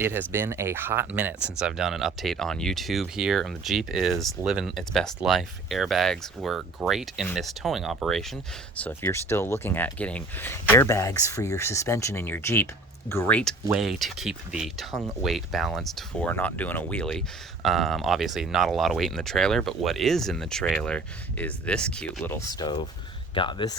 It has been a hot minute since I've done an update on YouTube here, and the Jeep is living its best life. Airbags were great in this towing operation, so if you're still looking at getting airbags for your suspension in your Jeep, great way to keep the tongue weight balanced for not doing a wheelie. Obviously not a lot of weight in the trailer, but what is in the trailer is this cute little stove. Got this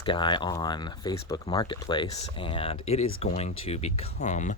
guy on Facebook Marketplace, and it is going to become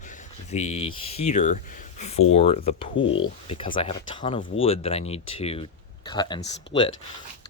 the heater for the pool because I have a ton of wood that I need to cut and split.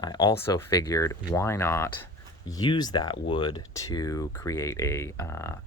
I also figured, why not use that wood to create a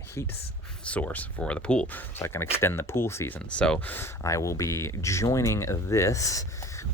heat source for the pool so I can extend the pool season. So I will be joining this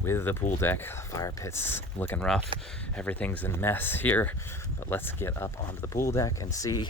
with the pool deck. Fire pit's looking rough, everything's in mess here, but let's get up onto the pool deck and see.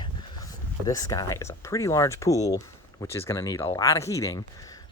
This guy is a pretty large pool, which is going to need a lot of heating,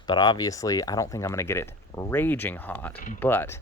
but obviously I don't think I'm going to get it raging hot. But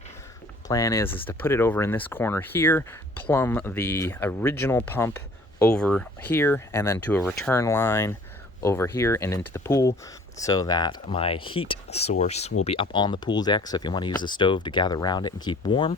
plan is to put it over in this corner here, plumb the original pump over here, and then to a return line over here and into the pool, so that my heat source will be up on the pool deck. So if you want to use a stove to gather around it and keep warm,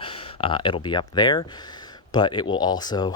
it'll be up there, but it will also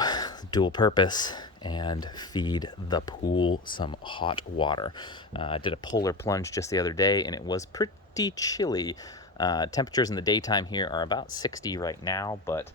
dual purpose and feed the pool some hot water. I did a polar plunge just the other day, and it was pretty chilly. Temperatures in the daytime here are about 60 right now, but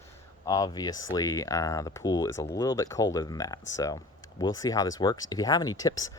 obviously the pool is a little bit colder than that. So we'll see how this works. If you have any tips,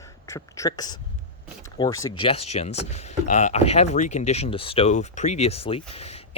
tricks, or suggestions, I have reconditioned a stove previously,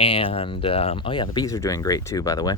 and oh yeah, the bees are doing great too, by the way.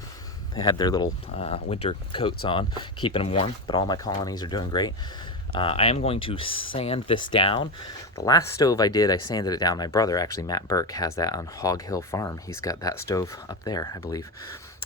They had their little winter coats on, keeping them warm, but all my colonies are doing great. I am going to sand this down. The last stove I did, I sanded it down. My brother, actually, Matt Burke, has that on Hog Hill Farm. He's got that stove up there, I believe.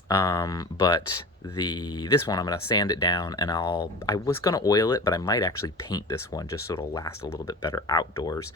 But this one, I'm going to sand it down, and I was going to oil it, but I might actually paint this one just so it'll last a little bit better outdoors.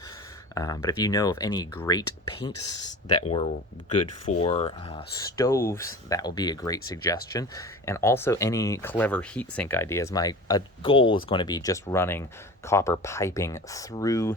But if you know of any great paints that were good for stoves, that will be a great suggestion. And also any clever heatsink ideas. My goal is going to be just running copper piping through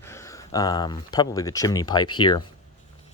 probably the chimney pipe here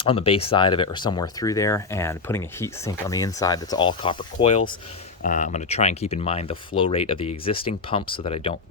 on the base side of it or somewhere through there, and putting a heat sink on the inside that's all copper coils. I'm going to try and keep in mind the flow rate of the existing pump so that I don't,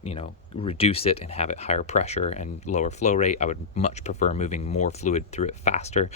reduce it and have it higher pressure and lower flow rate. I would much prefer moving more fluid through it faster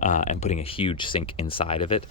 and putting a huge sink inside of it.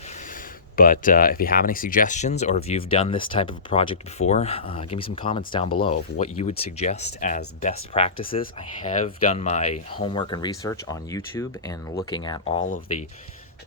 But if you have any suggestions, or if you've done this type of a project before, give me some comments down below of what you would suggest as best practices. I have done my homework and research on YouTube and looking at all of the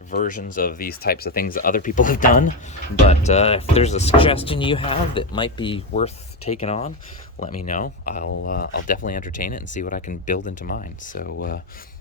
versions of these types of things that other people have done. But if there's a suggestion you have that might be worth taking on, let me know. I'll definitely entertain it and see what I can build into mine. So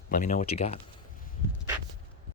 let me know what you got.